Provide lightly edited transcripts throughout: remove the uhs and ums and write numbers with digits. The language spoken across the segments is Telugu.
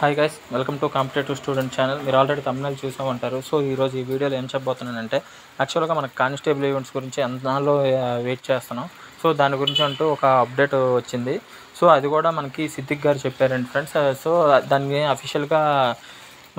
Hi guys, welcome to competitive student channel. మీరు ఆల్రెడీ తమిళ చూసే ఉంటారు. సో ఈరోజు ఈ వీడియోలో ఏం చెప్పబోతున్నానంటే, యాక్చువల్గా మనకు కానిస్టేబుల్ ఈవెంట్స్ గురించి ఎంతనాలో వెయిట్ చేస్తున్నాం. సో దాని గురించి అంటూ ఒక అప్డేట్ వచ్చింది. సో అది కూడా మనకి సిద్దిక్ గారు చెప్పారండి ఫ్రెండ్స్. సో దాన్ని అఫీషియల్గా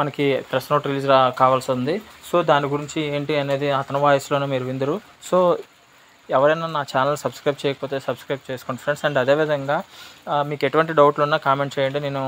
మనకి ప్రెస్ నోట్ రిలీజ్ కావాల్సి ఉంది. సో దాని గురించి ఏంటి అనేది అతని వాయిస్లోనే మీరు విందరు. సో ఎవరైనా నా ఛానల్ సబ్స్క్రైబ్ చేయకపోతే సబ్స్క్రైబ్ చేసుకోండి ఫ్రెండ్స్. అండ్ అదేవిధంగా మీకు ఎటువంటి డౌట్లు ఉన్నా కామెంట్ చేయండి, నేను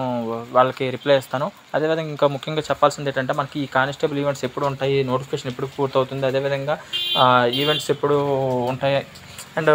వాళ్ళకి రిప్లై ఇస్తాను. అదేవిధంగా ఇంకా ముఖ్యంగా చెప్పాల్సింది ఏంటంటే, మనకి ఈ కానిస్టేబుల్ ఈవెంట్స్ ఎప్పుడు ఉంటాయి, నోటిఫికేషన్ ఎప్పుడు పూర్తవుతుంది, అదేవిధంగా ఈవెంట్స్ ఎప్పుడు ఉంటాయి, అండ్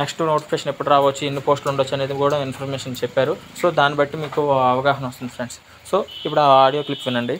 నెక్స్ట్ నోటిఫికేషన్ ఎప్పుడు రావచ్చు, ఎన్ని పోస్టులు ఉండొచ్చు అనేది కూడా ఇన్ఫర్మేషన్ చెప్పారు. సో దాన్ని బట్టి మీకు అవగాహన వస్తుంది ఫ్రెండ్స్. సో ఇప్పుడు ఆ ఆడియో క్లిప్ వినండి.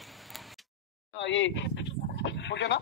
ఓకేనా?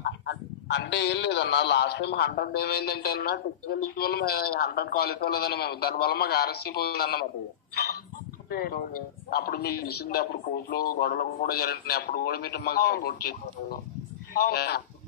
అంటే ఏం లేదన్న, లాస్ట్ టైం 100 ఏమైందంటే అన్న, టెక్నికల్ ఇష్యూ వల్ల 100 క్వాలిఫై అవ్వలేదన్న మేము. దానివల్ల మాకు ఆర్ఎస్సీ పోయిందన్న మాకు. అప్పుడు మీకు తెలిసింది, అప్పుడు కోర్టులో గొడవలు కూడా జరిగినాయి. అప్పుడు కూడా మీరు మాకు సపోర్ట్ చేశారు.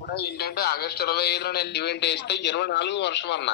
కూడా ఏంటంటే ఆగస్టు 25 నేను ఈవెంట్ వేస్తే 24 వర్షం అన్న.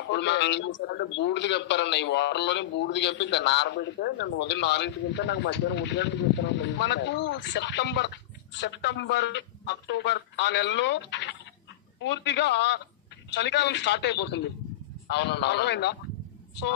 అప్పుడు మేము ఏం చేశారంటే బూడిది కప్పారన్న. ఈ వాటర్ లోనే బూడిది కప్పి దాన్ని ఆరబెడితే నేను ఉదయం 4కి వెళ్తే నాకు మధ్యాహ్నం 1 గంటలకు చెప్తాను. మనకు సెప్టెంబర్ అక్టోబర్ ఆ నెలలో పూర్తిగా చలికాలం స్టార్ట్ అయిపోతుంది. అవునన్నా, అర్థమైందా? సో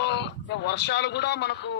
వర్షాలు కూడా మనకు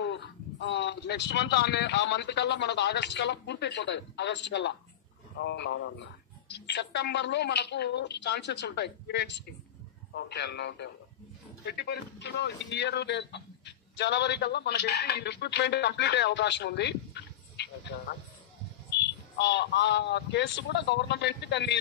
నెక్స్ట్ మంత్ ఆ మంత్ కల్లా మనకు ఆగస్ట్ కల్లా పూర్తి అయిపోతాయి. ఆగస్ట్ కల్లా. అవునవునన్నా. సెప్టెంబర్ లో మనకు ఛాన్సెస్ ఉంటాయి ఈవెంట్స్ కి. ఓకే అన్న, ఓకే అన్న. ఎట్టి పరిస్థితుల్లో ఈ ఇయర్ జనవరి కల్లా మనకైతే ఈ రిక్రూట్మెంట్ కంప్లీట్ అయ్యే అవకాశం ఉంది. ఆ కేసు కూడా గవర్నమెంట్ దాన్ని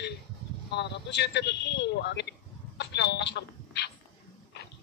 రద్దు చేసేందుకు అవకాశం.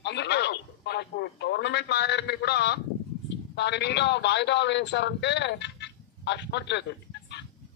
అందుకే మనకు గవర్నమెంట్ లాయర్ని కూడా దాని మీద వాయిదా వేశారంటే అవ్వట్లేదు.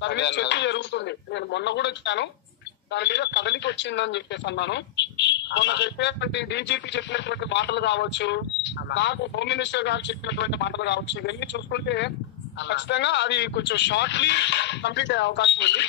దాని మీద చర్చ జరుగుతుంది. నేను మొన్న కూడా వచ్చాను, దాని మీద కదలికి వచ్చిందని చెప్పేసి అన్నాను. మొన్న చెప్పేటువంటి డీజీపీ చెప్పినటువంటి మాటలు కావచ్చు, నాకు హోమ్ మినిస్టర్ గారు చెప్పినటువంటి మాటలు కావచ్చు, ఇవన్నీ చూసుకుంటే ఖచ్చితంగా అది కొంచెం షార్ట్లీ కంప్లీట్ అయ్యే అవకాశం ఉంది.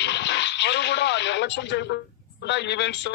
ఎవరు కూడా నిర్లక్ష్యం చేయకుండా events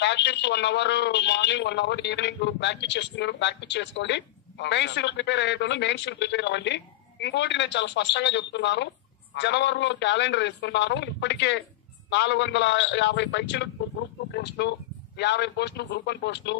practice 1 hour morning, 1 hour evening practice చేసుకోండి. మెయిన్స్ ప్రిపేర్ అయ్యేటోళ్ళు మెయిన్స్ ప్రిపేర్ అవ్వండి. ఇంకోటి నేను చాలా స్పష్టంగా చెప్తున్నాను, జనవరిలో క్యాలెండర్ ఇస్తున్నాను. ఇప్పటికే 450 పైచీలు గ్రూప్ 2 పోస్టులు, 50 పోస్టులు గ్రూప్ 1 పోస్టులు,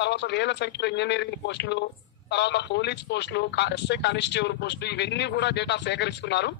తర్వాత వేల సంఖ్యలో ఇంజనీరింగ్ పోస్టులు, తర్వాత పోలీస్ పోస్టులు, ఎస్ఐ కానిస్టేబుల్ పోస్టులు, ఇవన్నీ కూడా డేటా సేకరిస్తున్నారు.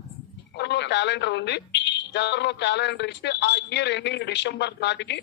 జనవరిలో క్యాలెండర్ ఉంది. జనవరిలో క్యాలెండర్ ఇస్తే ఆ ఇయర్ ఎండింగ్ డిసెంబర్ నాటికి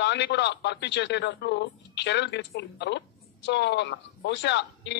దాన్ని కూడా భర్తీ చేసేటట్లు చర్యలు తీసుకుంటున్నారు. సో బహుశా ఈ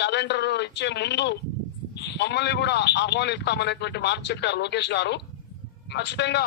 క్యాలెండర్ ఇచ్చే ముందు మమ్మల్ని కూడా ఆహ్వానిస్తామనేటువంటి మాట చెప్పారు లోకేష్ గారు. ఖచ్చితంగా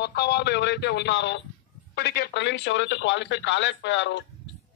కొత్త వాళ్ళు ఎవరైతే ఉన్నారో, ఇప్పటికే ప్రిలిమ్స్ ఎవరైతే క్వాలిఫై కాలేకపోయారో,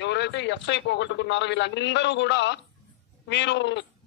ఎవరైతే ఎస్ఐ పోగొట్టుకున్నారో, వీళ్ళందరూ కూడా మీరు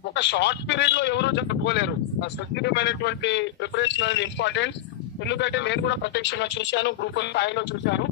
ఒక షార్ట్ పీరియడ్ లో ఎవరు జరుపుకోలేరు. సుదీర్ఘమైనటువంటి ప్రిపరేషన్ అనేది ఇంపార్టెంట్. ఎందుకంటే నేను కూడా ప్రత్యక్షంగా చూశాను, గ్రూప్ 1 స్థాయిలో చూశాను.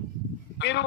మీరు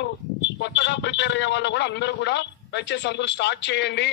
కొత్తగా ప్రిపేర్ అయ్యే వాళ్ళు కూడా అందరూ కూడా దయచేసి అందరూ స్టార్ట్ చేయండి,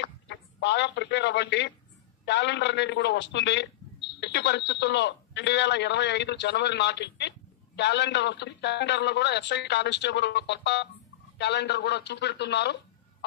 బాగా ప్రిపేర్ అవ్వండి. క్యాలెండర్ అనేది కూడా వస్తుంది. ఎట్టి పరిస్థితుల్లో 2025 జనవరి నాటికి క్యాలెండర్ వస్తుంది. క్యాలెండర్ లో కూడా ఎస్ఐ కానిస్టేబుల్ కొత్త క్యాలెండర్ కూడా చూపెడుతున్నారు.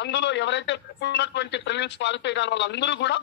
అందులో ఎవరైతే ఉన్నటువంటి ప్రిలిమ్స్ క్వాలిఫై కాని వాళ్ళందరూ కూడా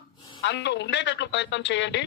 అందులో ఉండేటట్లు ప్రయత్నం చేయండి.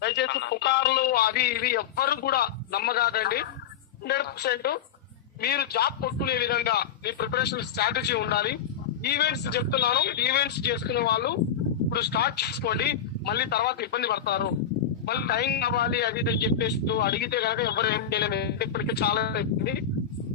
దయచేసి పుకార్లు అవి ఇవి ఎవ్వరు కూడా నమ్మగాకండి. 100% మీరు జాబ్ కొట్టుకునే విధంగా మీ ప్రిపరేషన్ స్ట్రాటజీ ఉండాలి. ఈవెంట్స్ చెప్తున్నాను, ఈవెంట్స్ చేసుకునే వాళ్ళు ఇప్పుడు స్టార్ట్ చేసుకోండి. మళ్ళీ తర్వాత ఇబ్బంది పడతారు. మళ్ళీ టైం కావాలి అది ఇది చెప్పేసి అడిగితే కనుక ఎవరు ఏం చేయలేము. ఇప్పటికీ చాలా అయిపోయింది.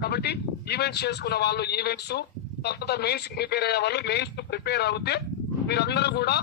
కాబట్టి ఈవెంట్స్ చేసుకున్న వాళ్ళు ఈవెంట్స్, తర్వాత మెయిన్స్ ప్రిపేర్ అయ్యే వాళ్ళు మెయిన్స్ ప్రిపేర్ అవుతే మీరందరూ కూడా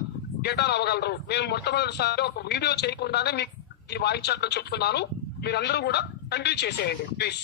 గెట్ ఆన్ అవ్వగలరు. నేను మొట్టమొదటిసారి ఒక వీడియో చేయకుండానే మీకు ఈ వాయిస్ చాట్ లో చెప్తున్నాను. మీరందరూ కూడా కంటిన్యూ చేసేయండి ప్లీజ్.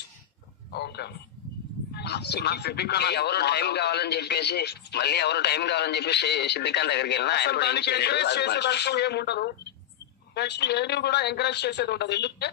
ఓకే. ఎవరు టైం కావాలని చెప్పేసి సిద్దిక్ ఖాన్ దగ్గరికి వెళ్ళినా అసలు దానికి ఎంకరేజ్ చేసేదానికి ఏముండదు. నెక్స్ట్ ఏది కూడా ఎంకరేజ్ చేసేది ఉండదు. ఎందుకంటే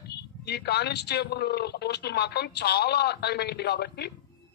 ఈ కానిస్టేబుల్ పోస్ట్ మాత్రం చాలా టైం అయింది కాబట్టి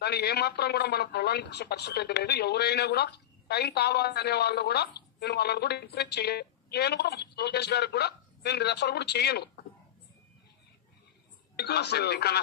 దాన్ని ఏమాత్రం కూడా మనం ప్రొలాంగ్ చేసే పరిస్థితి అయితే లేదు. ఎవరైనా కూడా టైం కావాలనే వాళ్ళు కూడా నేను వాళ్ళని కూడా ఎంకరేజ్ చేయను. నేను కూడా లోకేష్ గారికి కూడా నేను రెఫర్ కూడా చేయను.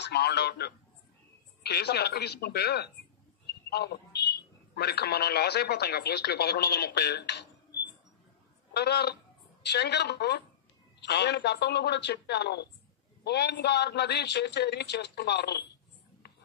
స్మాల్ డౌట్, కేసు వెనక్కి తీసుకుంటే మరి మనం లాస్ అయిపోతాం. పోస్టులు 1130 బ్రదర్ శంకర్ బాబు, నేను గతంలో కూడా చెప్పాను, హోమ్ గార్డ్లది చేసేది చేస్తున్నారు.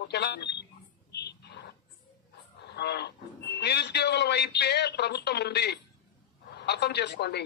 ఓకేనా? నిరుద్యోగుల వైపే ప్రభుత్వం ఉంది, అర్థం చేసుకోండి.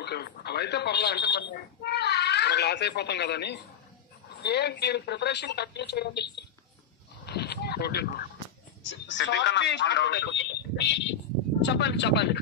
ఓకే, అలా అయితే పర్లేదు. అంటే మరి లాస్ అయిపోతాం కదని. ఏం మీరు ప్రిపరేషన్ కంటిన్యూ చేయండి. ఓకే చెప్పండి.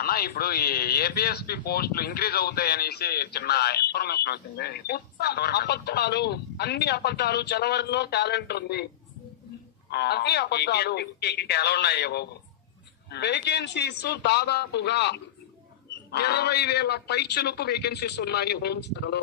అన్న, ఇప్పుడు ఈ ఏపీఎస్పీ పోస్టులు ఇంక్రీజ్ అవుతాయి అనేసి చిన్న ఇన్ఫర్మేషన్ వచ్చింది. అబద్ధాలు, అన్ని అబద్ధాలు. జనవరిలో క్యాలెండర్ ఉంది, అన్ని అబద్ధాలు. ఎలా ఉన్నాయి బాబు? వేకెన్సీస్ దాదాపుగా 20,000 పైచులకు వేకెన్సీస్ ఉన్నాయి హోమ్ శాఖలో.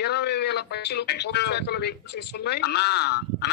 20,000 పైచులకు హోమ్ శాఖలో వేకెన్సీస్ ఉన్నాయి. అన్న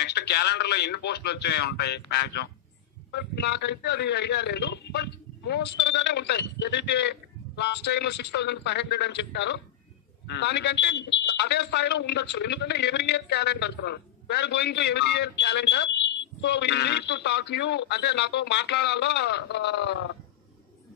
నెక్స్ట్ క్యాలెండర్ లో ఎన్ని పోస్టులు వచ్చాయి ఉంటాయి మాక్సిమం? నాకైతే అది ఐడియా లేదు, బట్ మోస్ట్ గానే ఉంటాయి. ఏదైతే లాస్ట్ టైం 6,500 అని చెప్పారు, దానికంటే అదే స్థాయిలో ఉండొచ్చు. ఎందుకంటే ఎవ్రీ ఇయర్ క్యాలెండర్ అంటున్నారు. We're going to every year calendar. So we need to talk you. అంటే నాతో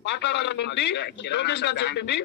మాట్లాడాలని ఉంది. లోకేష్ గారు చెప్పింది,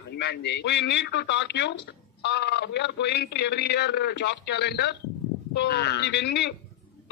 we need to talk you. We're going to every year job calendar. So ఇవన్నీ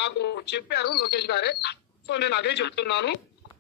నాకు చెప్పారు లోకేష్ గారే. సో నేను అదే చెప్తున్నాను.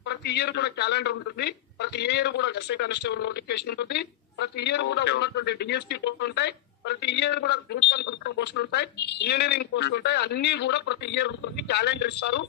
ప్రతి ఇయర్ కూడా క్యాలెండర్ ఉంటుంది, ప్రతి ఇయర్ కూడా ఎస్ఐ కానిస్టేబుల్ నోటిఫికేషన్ ఉంటుంది, ప్రతి ఇయర్ కూడా ఉన్నటువంటి డిఎస్పీ పోస్టులు ఉంటాయి, ప్రతి ఇయర్ కూడా గ్రూప్ 1 గ్రూప్ 2 పోస్టులు ఉంటాయి, ఇంజనీరింగ్ పోస్టులు ఉంటాయి. అన్ని కూడా ప్రతి ఇయర్ ఉంటుంది. క్యాలెండర్ ఇస్తారు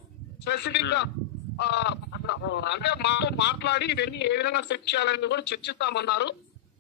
స్పెసిఫిక్ గా. అంటే మాతో మాట్లాడి ఇవన్నీ ఏ విధంగా సెట్ చేయాలని కూడా చర్చిస్తామన్నారు.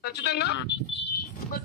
ఖచ్చితంగా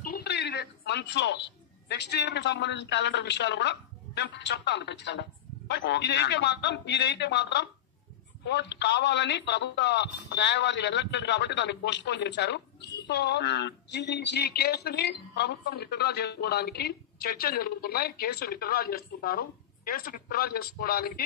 2-3 మంత్స్ లో నెక్స్ట్ ఇయర్ కి సంబంధించిన క్యాలెండర్ విషయాలు కూడా నేను చెప్తాను ఖచ్చితంగా. బట్ ఇదైతే మాత్రం కోర్టు కావాలని ప్రభుత్వ న్యాయవాది వెళ్ళట్లేదు కాబట్టి దాన్ని పోస్ట్ పోన్ చేశారు. సో ఈ కేసుని ప్రభుత్వం విత్డ్రా చేసుకోవడానికి చర్చలు జరుగుతున్నాయి. కేసు విత్డ్రా చేస్తున్నారు. కేసు విత్డ్రా చేసుకోవడానికి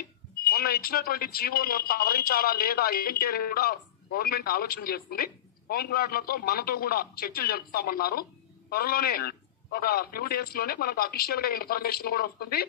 మొన్న ఇచ్చినటువంటి జీవోను సవరించాలా లేదా ఏంటి అని కూడా గవర్నమెంట్ ఆలోచన చేస్తుంది. హోంగార్డులతో మనతో కూడా చర్చలు జరుపుతామన్నారు. త్వరలోనే ఒక ఫ్యూ డేస్ లోనే మనకు అఫీషియల్ గా ఇన్ఫర్మేషన్ కూడా వస్తుంది.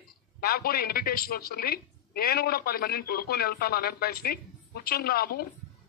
నాకు కూడా ఇన్విటేషన్ వస్తుంది. నేను కూడా 10 మందిని తోడుకొని వెళ్తాను. అన్ఎంప్లాయీస్ ని కూర్చుందాము,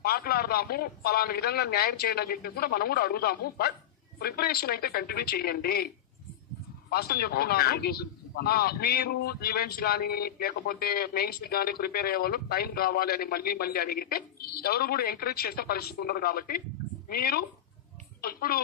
మాట్లాడదాము, పలానా విధంగా న్యాయం చేయండి అని చెప్పి కూడా మనం కూడా అడుగుదాము. బట్ ప్రిపరేషన్ అయితే కంటిన్యూ చేయండి. వాస్తవం చెప్తున్నాను. మీరు ఈవెంట్స్ కానీ లేకపోతే మెయిన్స్ కానీ ప్రిపేర్ అయ్యే వాళ్ళు టైం కావాలి అని మళ్ళీ అడిగితే ఎవరు కూడా ఎంకరేజ్ చేసే పరిస్థితి ఉండదు. కాబట్టి మీరు ఇప్పుడు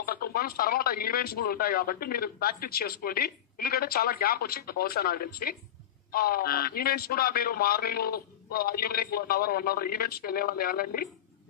ఒక 2 months తర్వాత ఈవెంట్స్ కూడా ఉంటాయి కాబట్టి మీరు ప్రాక్టీస్ చేసుకోండి. ఎందుకంటే చాలా గ్యాప్ వచ్చింది బహుశా నాకు తెలిసి. ఈవెంట్స్ కూడా మీరు మార్నింగ్ ఈవినింగ్ 1 hour ఈవెంట్స్కి వెళ్ళే వాళ్ళు వెళ్ళండి.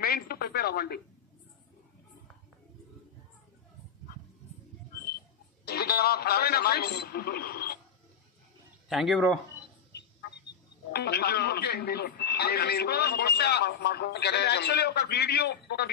మెయిన్స్ ప్రిపేర్ అవ్వండి. Thank you bro. యాక్చువల్లీ ఒక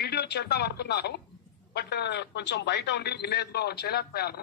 వీడియో చేద్దాం అనుకున్నాను, బట్ కొంచెం బయట ఉండి విలేజ్ లో చేయలేకపోయాను.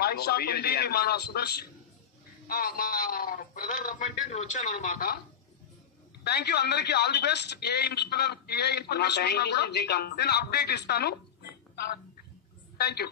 మైక్ షాప్ ఉంది మన సుదర్శన్, మా బ్రదర్ రమ్మంటే నేను వచ్చాను అనమాట. థ్యాంక్ యూ అందరికి, all the best. A information ఉన్నా కూడా నేను అప్డేట్ ఇస్తాను. Thank you.